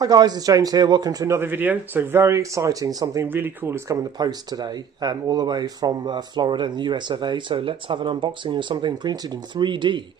Hi guys, it's James here. Welcome to another video. So very exciting, something really cool is coming to post today, all the way from Florida and the US of A. So let's have an unboxing of something printed in 3D.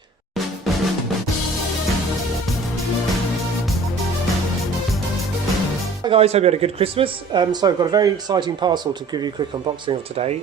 Hi guys, hope you had a good Christmas. So I've got a very exciting parcel to give you a quick unboxing of today.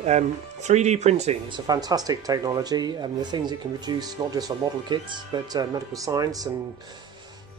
3D printing is a fantastic technology, the things it can produce not just for model kits but medical science and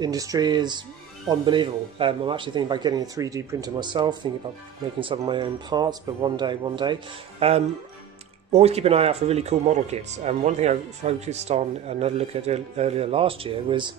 industry is unbelievable. I'm actually thinking about getting a 3D printer myself, thinking about making some of my own parts, but one day. Always keep an eye out for really cool model kits. One thing I focused on and had a look at earlier last year was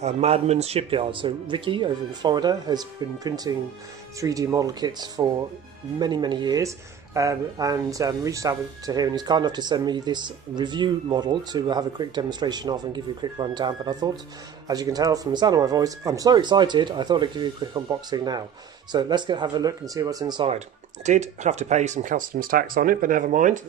MadMan's Shipyard. So Ricky over in Florida has been printing 3D model kits for many years, and reached out to him, and he's kind enough to send me this review model to have a quick demonstration of and give you a quick rundown. But I thought, as you can tell from the sound of my voice, I'm so excited I thought I'd give you a quick unboxing now. So let's have a look and see what's inside. Did have to pay some customs tax on it, but never mind.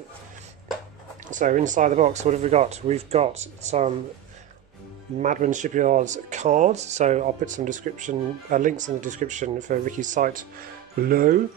So inside the box, what have we got? We've got some MadMan's Shipyard's cards, so I'll put some links in the description for Ricky's site below.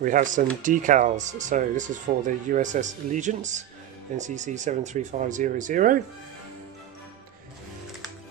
We have some decals, so this is for the USS Allegiance, NCC 73500.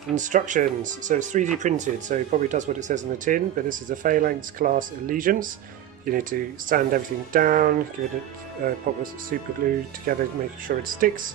Instructions, so it's 3D printed, so it probably does what it says on the tin, but this is a Phalanx class Allegiance. You need to sand everything down, give it a proper super glue together to make sure it sticks,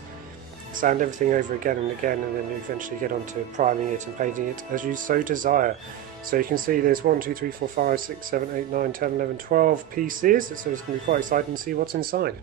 sand everything over again and again, and then you eventually get onto priming it and painting it as you so desire. So you can see there's 1, 2, 3, 4, 5, 6, 7, 8, 9, 10, 11, 12 pieces, so it's going to be quite exciting to see what's inside.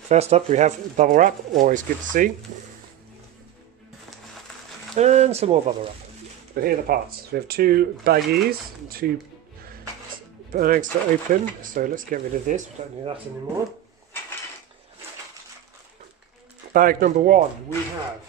First up we have bubble wrap, always good to see. And some more bubble wrap. But here are the parts. We have two baggies, two bags to open, so let's get rid of this, we don't need that anymore. Bag number one, we have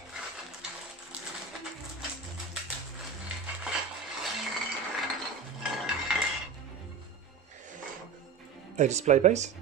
a display base,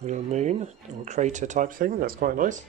a little moon or crater type thing, that's quite nice.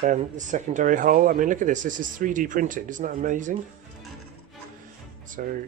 Then the secondary hull, I mean look at this, this is 3D printed, isn't that amazing? So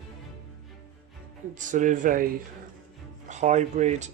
it's sort of a hybrid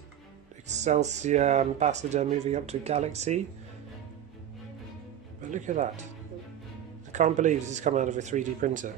Excelsior Ambassador moving up to Galaxy. But look at that, I can't believe this has come out of a 3D printer.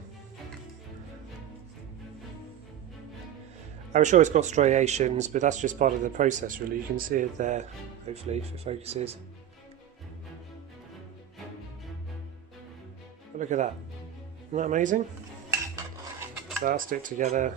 I'm sure it's got striations, but that's just part of the process really. You can see it there, hopefully, if it focuses. But look at that. Isn't that amazing? So I'll stick together.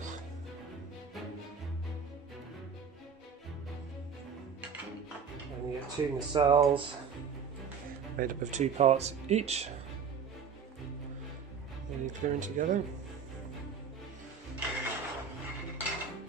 And you get two nacelles, made up of two parts each. And you're gluing together.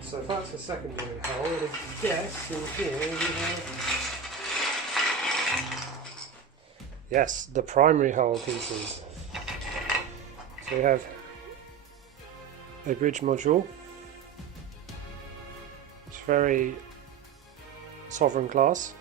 So that's the secondary hull, and I guess in here we have, yes, the primary hull pieces. So we have a bridge module, it's very sovereign class,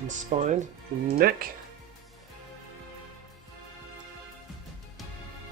inspired, neck,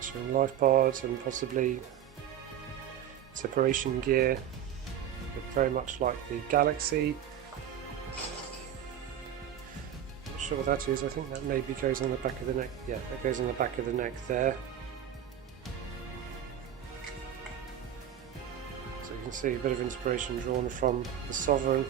showing life pods and possibly separation gear, but very much like the Galaxy. Not sure what that is, I think that maybe goes on the back of the neck. Yeah, that goes on the back of the neck there. So you can see a bit of inspiration drawn from the Sovereign.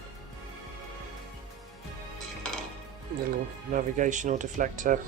Little navigational deflector.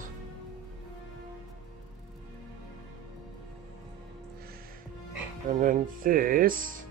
And then this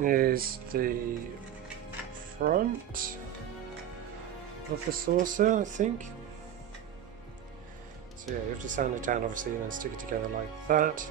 is the front of the saucer, I think. So yeah, you have to sand it down obviously and then stick it together like that.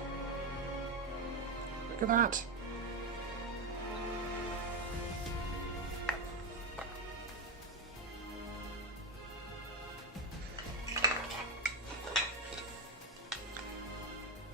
Look at that!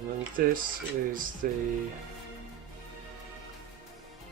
And then this is the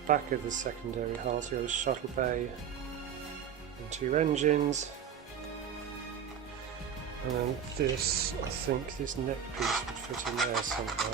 back of the secondary hull, so you have a shuttle bay and two engines. And then this, I think this neck piece would fit in there somehow.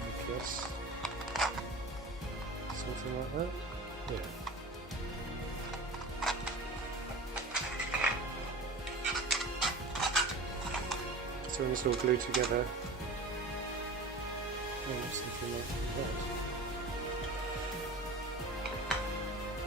I guess. Something like that. Yeah. So when it's all glued together, something like that.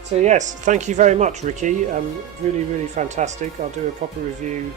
So yes, thank you very much, Ricky. Really, really fantastic. I'll do a proper review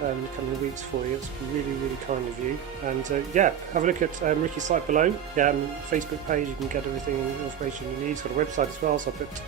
in the coming weeks for you. It's really, really kind of you. And yeah, have a look at Ricky's site below. Facebook page, you can get everything, information you need. He's got a website as well, so I'll put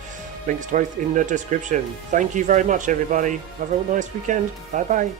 links to both in the description. Thank you very much, everybody. Have a nice weekend. Bye bye.